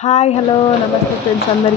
Hi hello నమస్తే friends అందరూ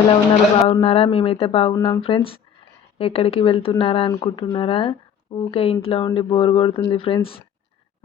ఎలా ఉన్నారు బాగున్నారా? మేమైతే బాగున్నాం ఫ్రెండ్స్. ఎక్కడికి వెళ్తున్నారా అనుకుంటున్నారా? ఊకే ఇంట్లో ఉండి బోర్ కొడుతుంది ఫ్రెండ్స్.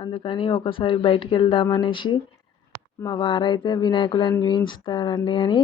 అందుకని ఒకసారి బయటికి వెళ్దామనేసి మా వారైతే వినాయకులను చూపించుతారండి అని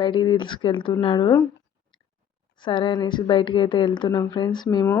బయటికి తీసుకెళ్తున్నాడు. సరే అనేసి బయటికి అయితే వెళ్తున్నాం ఫ్రెండ్స్. మేము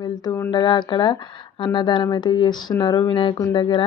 వెళ్తూ ఉండగా అక్కడ అన్నదానం అయితే చేస్తున్నారు వినాయకుని దగ్గర.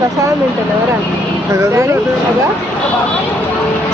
ప్రసాదం తింటాను ఎవరా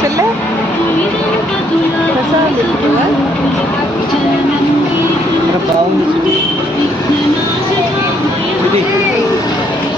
చెల్లె ప్రసాదం తింటున్నా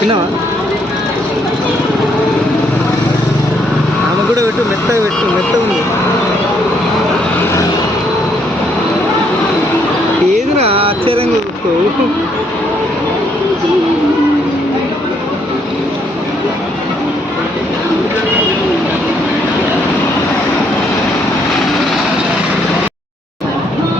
తిన్నావా? ఆమె కూడా పెట్టు, మెత్తగా ఉంది. ఏదిరా ఆశ్చర్యంగా చూస్తావు?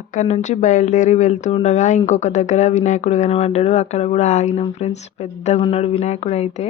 అక్కడ నుంచి బయలుదేరి వెళ్తూ ఉండగా ఇంకొక దగ్గర వినాయకుడు కనబడ్డాడు. అక్కడ కూడా ఆగినాం ఫ్రెండ్స్. పెద్దగా ఉన్నాడు వినాయకుడు అయితే.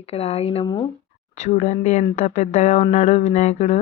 ఇక్కడ ఆగినాము. చూడండి ఎంత పెద్దగా ఉన్నాడు వినాయకుడు.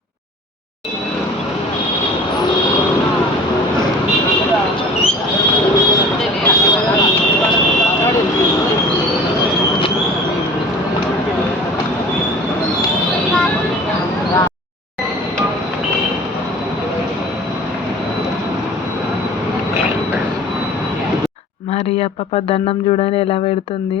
మరియా పాప దండం చూడండి ఎలా పెడుతుంది.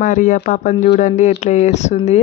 మరియా పాపని చూడండి ఎట్లా చేస్తుంది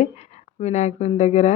వినాయకుని దగ్గర.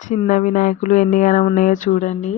చిన్న వినాయకులు ఎన్నిగానో ఉన్నాయో చూడండి.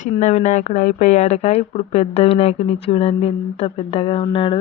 చిన్న వినాయకుడు అయిపోయాడుగా. ఇప్పుడు పెద్ద వినాయకుడిని చూడండి ఎంత పెద్దగా ఉన్నాడు.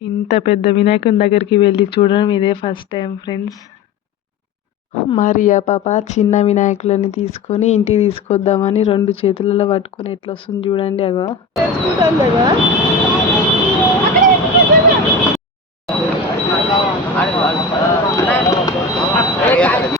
ఇంత పెద్ద వినాయకుని దగ్గరికి వెళ్ళి చూడడం ఇదే ఫస్ట్ టైం ఫ్రెండ్స్. మరియా పాప చిన్న వినాయకులని తీసుకొని ఇంటికి తీసుకొద్దామని 2 చేతులలో పట్టుకొని ఎట్లా వస్తుంది చూడండి. అగో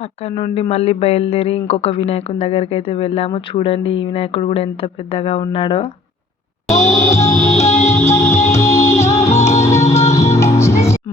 అక్కడ నుండి మళ్ళీ బయలుదేరి ఇంకొక వినాయకుని దగ్గరికి అయితే వెళ్ళాము. చూడండి ఈ వినాయకుడు కూడా ఎంత పెద్దగా ఉన్నాడో.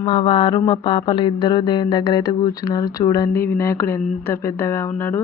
మా వారు మా పాపలు ఇద్దరు దేవుని దగ్గర అయితే కూర్చున్నారు. చూడండి వినాయకుడు ఎంత పెద్దగా ఉన్నాడు.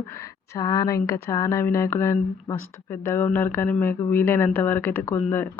ఇంకా చాలా వినాయకులు మస్తు పెద్దగా ఉన్నారు. కానీ మీకు వీలైనంత వరకు అయితే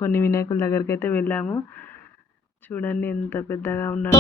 కొన్ని వినాయకుల దగ్గరికి అయితే వెళ్ళాము. చూడండి ఎంత పెద్దగా ఉన్నాడు.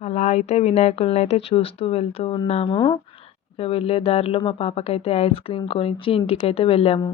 అలా అయితే వినాయకులను అయితే చూస్తూ వెళ్తూ ఉన్నాము. ఇక వెళ్ళే దారిలో మా పాపకైతే ఐస్ క్రీమ్ కొనిచ్చి ఇంటికైతే వెళ్ళాము.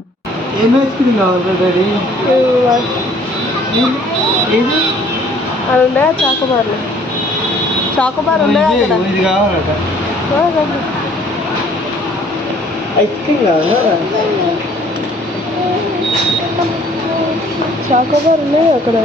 అది ఉండే చాకోబార్ ఉండే చాకోబార్ ఉన్నాయి అక్కడ.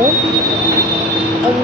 అది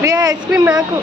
ప్రియా ఐస్ క్రీమ్ నాకు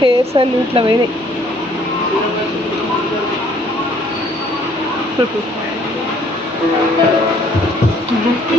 హెయిర్స్ అన్ని ఇట్లా పోయినాయి.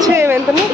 చేయమంతనే